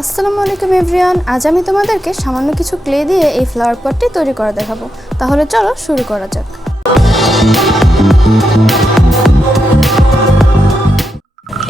আসসালামু আলাইকুম এভরিওয়ান, আজ আমি তোমাদেরকে সামান্য কিছু ক্লে দিয়ে এই ফ্লাওয়ার পটটি তৈরি করা দেখাবো। তাহলে চলো শুরু করা যাক।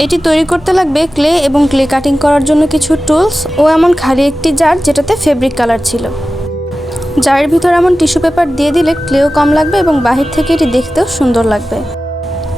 এটি তৈরি করতে লাগবে ক্লে এবং ক্লে কাটিং করার জন্য কিছু টুলস ও এমন খালি একটি জার যেটাতে ফেব্রিক কালার ছিল। জারের ভিতর এমন টিস্যু পেপার দিয়ে দিলে ক্লেও কম লাগবে এবং বাহির থেকে এটি দেখতেও সুন্দর লাগবে।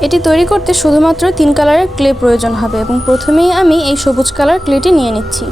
এটি তৈরি করতে শুধুমাত্র 3 কালারের ক্লে প্রয়োজন হবে এবং প্রথমেই আমি এই সবুজ কালার ক্লেটি নিয়ে নিচ্ছি।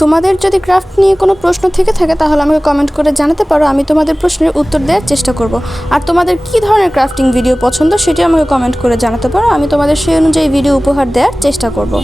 তোমাদের যদি ক্রাফট নিয়ে কোনো প্রশ্ন থেকে থাকে তাহলে আমাকে কমেন্ট করে জানাতে পারো, আমি তোমাদের প্রশ্নের উত্তর দেওয়ার চেষ্টা করব। আর তোমাদের কী ধরনের ক্রাফটিং ভিডিও পছন্দ সেটি আমাকে কমেন্ট করে জানাতে পারো, আমি তোমাদের সেই অনুযায়ী ভিডিও উপহার দেওয়ার চেষ্টা করব।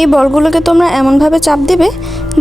এই বলগুলোকে তোমরা এমনভাবে চাপ দিবে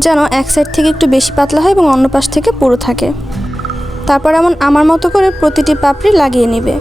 যেন এক সাইড থেকে একটু বেশি পাতলা হয় এবং অন্য পাশ থেকে পুরো থাকে। তারপর এমন আমার মতো করে প্রতিটি পাপড়ি লাগিয়ে নেবে।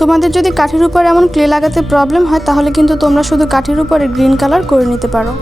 তোমাদের যদি কাঠের উপর এমন ক্লে লাগাতে প্রবলেম হয় তাহলে কিন্তু তোমরা শুধু কাঠের উপরে গ্রিন কালার করে নিতে পারো।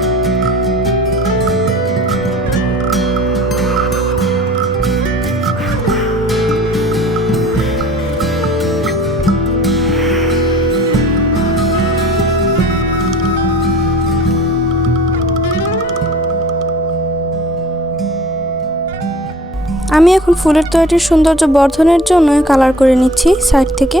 আমি এখন ফুলের তৈরির সৌন্দর্য বর্ধনের জন্য কালার করে নিচ্ছি সাইড থেকে।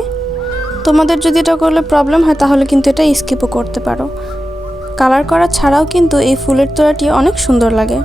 তোমাদের যদি এটা করলে প্রবলেম হয় তাহলে কিন্তু এটা স্কিপও করতে পারো। কালার করা ছাড়াও কিন্তু এই ফুলের তৈরিটি অনেক সুন্দর লাগে।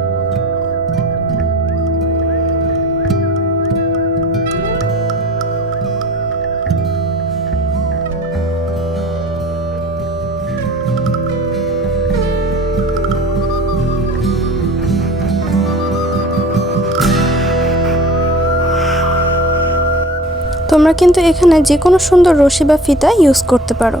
তোমরা কিন্তু এখানে যে কোনো সুন্দর রশি বা ফিতা ইউজ করতে পারো।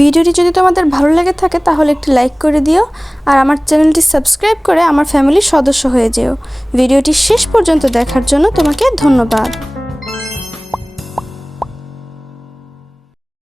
ভিডিওটি যদি তোমাদের ভালো লেগে থাকে তাহলে একটি লাইক করে দিও আর আমার চ্যানেলটি সাবস্ক্রাইব করে আমার ফ্যামিলির সদস্য হয়ে যেও। ভিডিওটি শেষ পর্যন্ত দেখার জন্য তোমাকে ধন্যবাদ।